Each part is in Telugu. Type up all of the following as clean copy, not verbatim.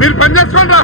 మీరు పని చేసుకోండిరా.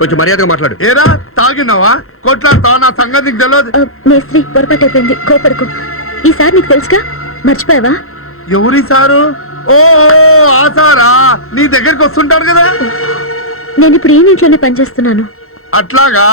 కొంచెం మర్యాదగా మాట్లాడు. ఏరా తాగినావా? కొట్లాడతావా? నా సంగతి నీకు తెలియదు. మేస్త్రి పొరపాటు అయిపోయింది, కోపడుకు. ఈసారి నీకు తెలుసుగా, మర్చిపోయావా? ఎవరి సారు? ఓ ఆ సారా నీ దగ్గరికి వస్తుంటాడు కదా. నేను ఇప్పుడు ఈ ఇంట్లోనే పనిచేస్తున్నాను. అట్లాగా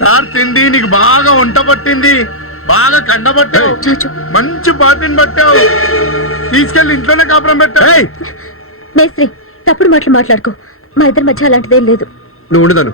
సార్ తిండి నీకు బాగా వంట పట్టింది, బాగా కండబట్టావు, మంచి పార్టీని పట్టావు, తీసుకెళ్లి ఇంట్లోనే కాపురం పెట్టావు. మేస్త్రి తప్పుడు మాటలు మాట్లాడుకో, మా ఇద్దరి మధ్య అలాంటిదేం లేదు. నువ్వు ఉండదాను.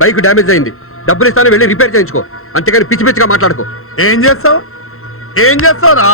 బైక్ డ్యామేజ్ అయింది, డబ్బులు ఇస్తాను, వెళ్ళి రిపేర్ చేయించుకో. అంతేకాని పిచ్చి పిచ్చిగా మాట్లాడుకో. ఏం చేస్తావురా?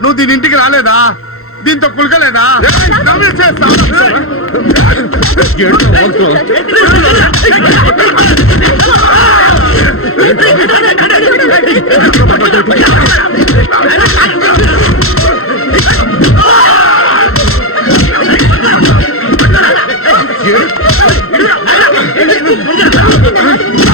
నువ్వు దీని ఇంటికి రాలేదా? దీంతో కులకలేదా?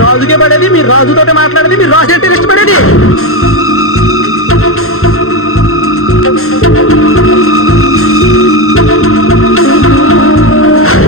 రాజుకే పడేది, మీరు రాజుతో మాట్లాడేది, మీరు రాజు అంటే ఇష్టపడేది.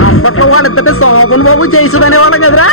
అప్పట్లో వాళ్ళిద్దరే సోపులు బాబు జైసుడు అనేవాళ్ళం కదరా.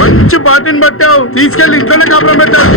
మంచి పార్టీని పట్టావు, తీసుకెళ్లి ఇంట్లోనే కాపురం పెట్టావు.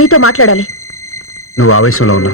నీతో మాట్లాడాలి. నువ్వు ఆవేశంలో ఉన్నా,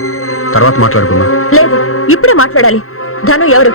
తర్వాత మాట్లాడుకున్నా. లేదు, ఇప్పుడే మాట్లాడాలి. ధను ఎవరు?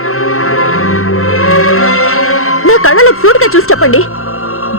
నా కళ్ళలో సూటిగా చూసి చెప్పండి.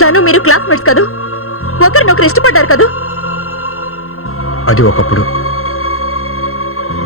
ధను మీరు క్లాస్మేట్స్ కదూ? ఒకరినొకరు ఇష్టపడ్డారు కదూ? అది ఒకప్పుడు.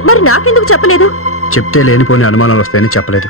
మరి నాకెందుకు చెప్పలేదు? చెప్తే లేనిపోని అనుమానాలు వస్తాయని చెప్పలేదు.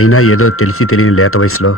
అయినా ఏదో తెలిసి తెలియని లేత వయసులో,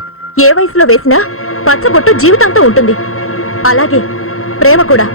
ఏ వయసులో వేసినా పచ్చబొట్టు జీవితంతో ఉంటుంది. అలాగే ప్రేమ కూడా.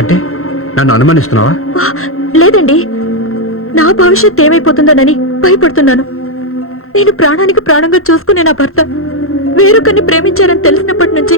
అంటే నన్ను అనుమానిస్తున్నావా? లేదండి, నా భవిష్యత్ ఏమైపోతుందోనని భయపడుతున్నాను. నేను ప్రాణానికి ప్రాణంగా చూసుకునే నా భర్త వేరొకరిని ప్రేమించారని తెలిసినప్పటి నుంచి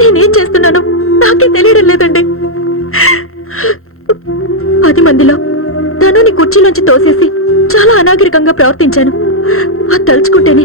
నేనేం చేస్తున్నానో నాకే తెలియడం లేదండి. 10 మందిలో ధనుని కుర్చీలోంచి తోసేసి చాలా అనాగరికంగా ప్రవర్తించాను. అది తలుచుకుంటేనే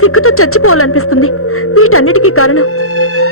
సిగ్గుతో చచ్చిపోవాలనిపిస్తుంది. వీటన్నిటికీ కారణం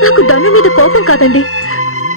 నాకు ధను మీద కోపం కాదండి,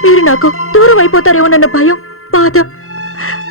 మీరు నాకు దూరం అయిపోతారేమోనన్న భయం, బాధ.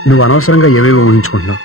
నువ్వు అనవసరంగా ఏవేవో ఊహించుకుంటున్నావు.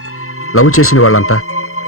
లవ్ చేసిన వాళ్ళంతా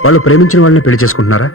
వాళ్ళు ప్రేమించిన వాళ్ళని పెళ్లి చేసుకుంటున్నారా?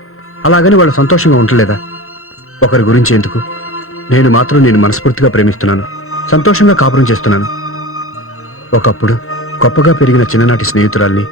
అలాగని వాళ్ళు సంతోషంగా ఉండలేదా? ఒకరి గురించి ఎందుకు, నేను మాత్రం నేను మనస్ఫూర్తిగా ప్రేమిస్తున్నాను, సంతోషంగా కాపురం చేస్తున్నాను. ఒకప్పుడు గొప్పగా పెరిగిన చిన్ననాటి స్నేహితురాల్ని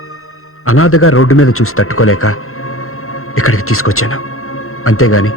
అనాథగా రోడ్డు మీద చూసి తట్టుకోలేక ఇక్కడికి తీసుకొచ్చాను. అంతేగాని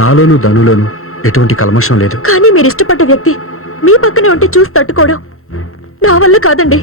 నాలోనూ ధనులోనూ ఎటువంటి కల్మషం లేదు. కానీ మీరు ఇష్టపడ్డ వ్యక్తి మీ పక్కనే ఉంటే చూసి తట్టుకోవడం నా వల్ల కాదండి.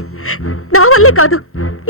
నా వల్లే కాదు,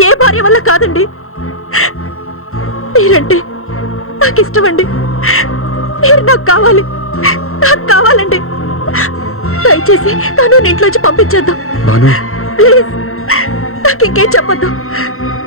ఏ భార్య వల్ల కాదండి. మీరంటే నాకు ఇష్టమండి. మీరు నాకు కావాలి, నాకు కావాలండి. దయచేసి తను ఇంట్లోంచి పంపించేద్దాం. భాను, ప్లీజ్, నాకు ఇంకేం చెప్పొద్దు.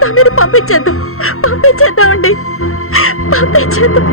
తనని పంపించేద్దాం, పంపించేద్దామండి, పంపించేద్దాం,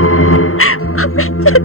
పంపించేద్దాం.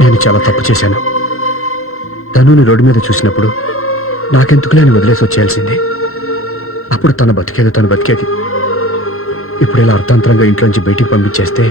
నేను చాలా తప్పు చేశాను. తనుని రోడ్డు మీద చూసినప్పుడు నాకెందుకు లేని వదిలేసి వచ్చేయాల్సింది. అప్పుడు తను బతికేది. ఇప్పుడు ఇలా అర్థాంతరంగా ఇంట్లోంచి బయటికి పంపించేస్తే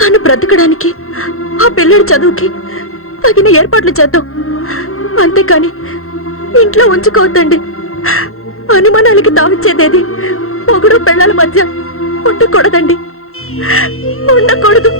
తను బ్రతకడానికి, ఆ పిల్లడి చదువుకి తగిన ఏర్పాట్లు చేద్దాం. అంతేకాని ఇంట్లో ఉంచుకోవద్దండి. అనుమానాలకి తావిచ్చేదేది మొగుడు పిల్లల మధ్య ఉండకూడదండి, ఉండకూడదు.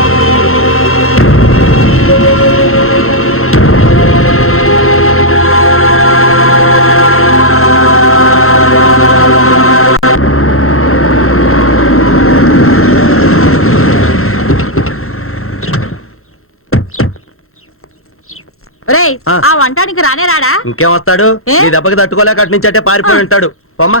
ఆ వంటానికి రానే రాడా? ఇంకేం వస్తాడు? నీ దెబ్బకి తట్టుకోలేక అటు నుంచి అంటే పారిపోయి ఉంటాడు. పొమ్మా.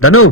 ధను,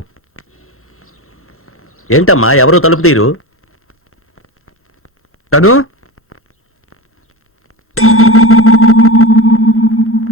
ఏంటమ్మా ఎవరు తలుపు తీరు? ధను,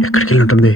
ఎక్కడికి వెళ్ళి ఉంటుంది?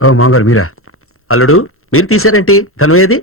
ఓ మామగారు, మీరా? అల్లుడు, మీరు తీశారేంటి? ధను ఏది?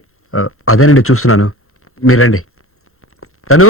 అదేనండి చూస్తున్నాను, మీరండి. ధను,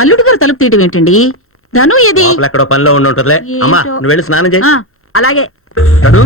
అల్లుడు గారు తలుపు తీయటం ఏంటండి? ధను ఏది? ఎక్కడో పనిలో ఉండి ఉంటుందిలే. అమ్మా, నువ్వు వెళ్ళి స్నానం చేయి. అలాగే. ధను,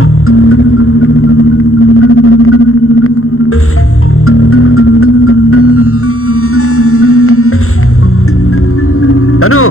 ధను,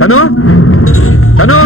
ధను, ధను,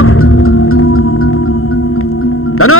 ధను.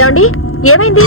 ఏమండి, ఏమైంది?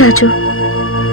రాజు,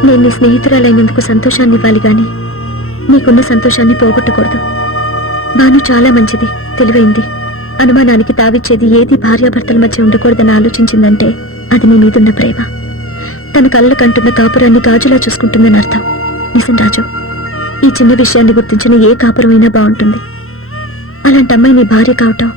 నేను నీ స్నేహితురాలైనందుకు సంతోషాన్ని ఇవ్వాలి గాని నీకున్న సంతోషాన్ని పోగొట్టకూడదు. భాను చాలా మంచిది, తెలివైంది. అనుమానానికి తావిచ్చేది ఏది భార్యాభర్తల మధ్య ఉండకూడదని ఆలోచించిందంటే అది నీ మీదున్న ప్రేమ. తన కళ్ళ కంటున్న కాపురాన్ని గాజులా చూసుకుంటుందని అర్థం. నిజం రాజు, ఈ చిన్న విషయాన్ని గుర్తించిన ఏ కాపురమైనా బాగుంటుంది. అలాంటి అమ్మాయి నీ భార్య కావటం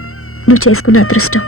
నువ్వు చేసుకున్న అదృష్టం.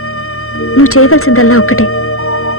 నువ్వు చేయవలసిందల్లా ఒక్కటే,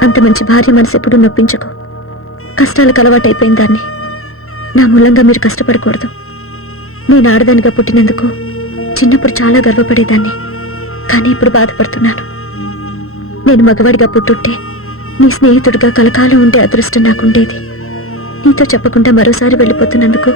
అంత మంచి భార్య మనసు ఎప్పుడు నొప్పించకు. కష్టాలకు అలవాటైపోయిన దాన్ని నా మూలంగా మీరు కష్టపడకూడదు. నేను ఆడదానిగా పుట్టినందుకు చిన్నప్పుడు చాలా గర్వపడేదాన్ని, కానీ ఇప్పుడు బాధపడుతున్నాను. నేను మగవాడిగా పుట్టుంటే నీ స్నేహితుడిగా కలకాలం ఉండే అదృష్టం నాకుండేది. నీతో చెప్పకుండా మరోసారి వెళ్ళిపోతున్నందుకు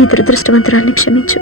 ఈ దురదృష్టవంతురాల్ని క్షమించు.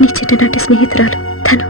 నీ చిన్ననాటి స్నేహితురాలు ధను.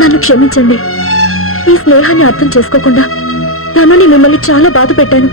నన్ను క్షమించండి. ఈ స్నేహాన్ని అర్థం చేసుకోకుండా తనని మిమ్మల్ని చాలా బాధ పెట్టాను.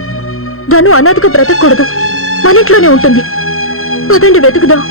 ధను అనాథగా బ్రతకూడదు, మన ఇంట్లోనే ఉంటుంది. పదండి వెతుకుదాం.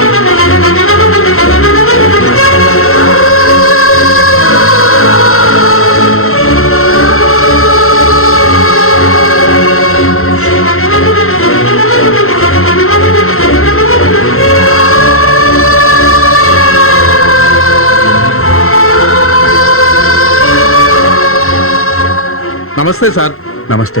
నమస్తే సార్. నమస్తే.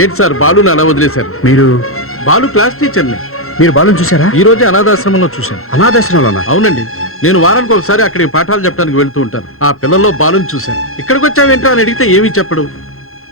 ఏంటి సార్ బాలుని అలా వదిలేశారు? మీరు బాలు క్లాస్ టీచర్ని. మీరు బాలను చూసారా? ఈ రోజే అనాథాశ్రమంలో చూశాను. అనాథాశ్రమంలోనా? అవునండి, నేను వారానికి ఒకసారి అక్కడికి పాఠాలు చెప్పడానికి వెళ్తూ ఉంటాను. ఆ పిల్లల్లో బాలుని చూశాను. ఇక్కడికి వచ్చావేంటో అని అడిగితే ఏమీ చెప్పడు.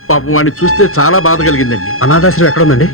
పాపం వాడిని చూస్తే చాలా బాధ కలిగిందండి. అనాథాశ్రమం ఎక్కడ ఉందండి?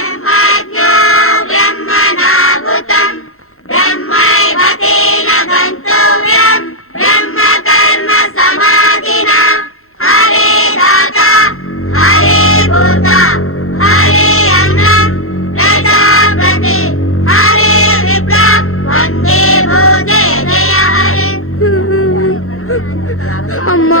అమ్మా,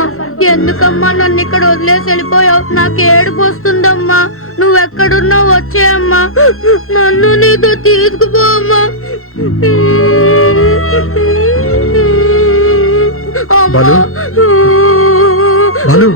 ఎందుకమ్మా నన్ను ఇక్కడ వదిలేసి వెళ్ళిపోయావు? నాకు ఏడుపు వస్తుందమ్మా. నువ్వెక్కడున్నా వచ్చేయమ్మా, నన్ను నీతో తీసుకుపోమ్మా. బాలు, బాలు,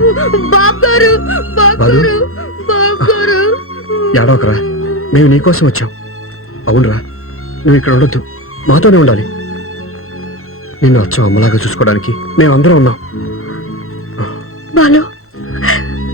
బాగారు, బాగారు, బాగారు. ఏడవకరా, మేము నీకోసం వచ్చాం. అవునరా, నువ్వు ఇక్కడ ఉండొద్దు, మాతోనే ఉండాలి. నిన్ను అచ్చం అమ్మలాగా చూసుకోవడానికి మేమందరం ఉన్నాం. బాలు,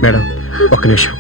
మేడం, ఒక్క నిమిషం.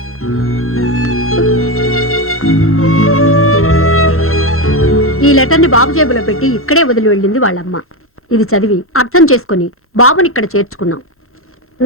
ఈ లెటర్ ని బాబు జేబులో పెట్టి ఇక్కడే వదిలి వెళ్ళింది వాళ్ళమ్మ. ఇది చదివి అర్థం చేసుకుని బాబుని ఇక్కడ చేర్చుకున్నాం.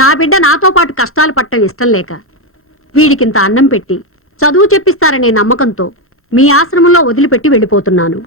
నా బిడ్డ నాతో పాటు కష్టాలు పట్టడం ఇష్టం లేక వీడికింత అన్నం పెట్టి చదువు చెప్పిస్తారనే నమ్మకంతో మీ ఆశ్రమంలో వదిలిపెట్టి వెళ్ళిపోతున్నాను.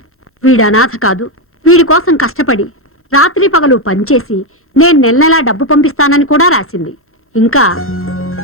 వీడు అనాథ కాదు. వీడి కోసం కష్టపడి రాత్రి పగలు పనిచేసి నేను నెల నెలా డబ్బు పంపిస్తానని కూడా రాసింది. ఇంకా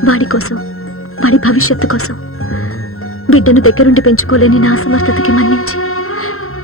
వాడి కోసం, వాడి భవిష్యత్తు కోసం బిడ్డను దగ్గరుండి పెంచుకోలేని నా అసమర్థతకి మన్నించి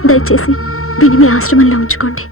దయచేసి విని మీ ఆశ్రమంలో ఉంచుకోండి.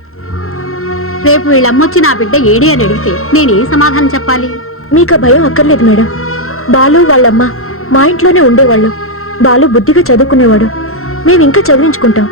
రేపు వీళ్ళమ్మొచ్చి నా బిడ్డ ఏడి అని అడిగితే నేనేం సమాధానం చెప్పాలి? మీకు ఆ భయం అక్కర్లేదు మేడం. బాలు వాళ్ళమ్మ మా ఇంట్లోనే ఉండేవాళ్ళు. బాలు బుద్ధిగా చదువుకునేవాడు. మేమింకా చదివించుకుంటాం.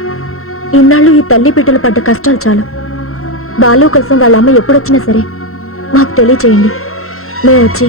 ఇన్నాళ్ళు ఈ తల్లి బిడ్డలు పడ్డ కష్టాలు చాలు. బాలు కోసం వాళ్ళ అమ్మ ఎప్పుడొచ్చినా సరే మాకు తెలియచేయండి. మేము వచ్చి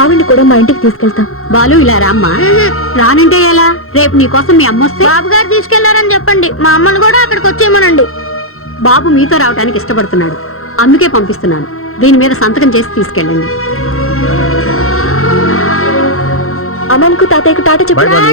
ఆవిడ్ని కూడా మా ఇంటికి తీసుకెళ్తాం. బాలు, ఇలా రామ్మా. రానంటే ఎలా? రేపు నీకోసం మీ అమ్మ వస్తే బాబు గారు తీసుకెళ్లారని చెప్పండి. మా అమ్మను కూడా అక్కడికి వచ్చేయమనండి. బాబు మీతో రావడానికి ఇష్టపడుతున్నాడు, అందుకే పంపిస్తున్నాను. దీని మీద సంతకం చేసి తీసుకెళ్ళండి. అమ్మకు తాతయ్యకు టాటా చెప్పు. Bye, బాలు.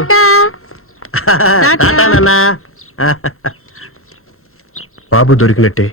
బాబు దొరికినట్టే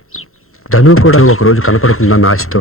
ధను కూడా ఒకరోజు కనపడుతుందన్న ఆశతో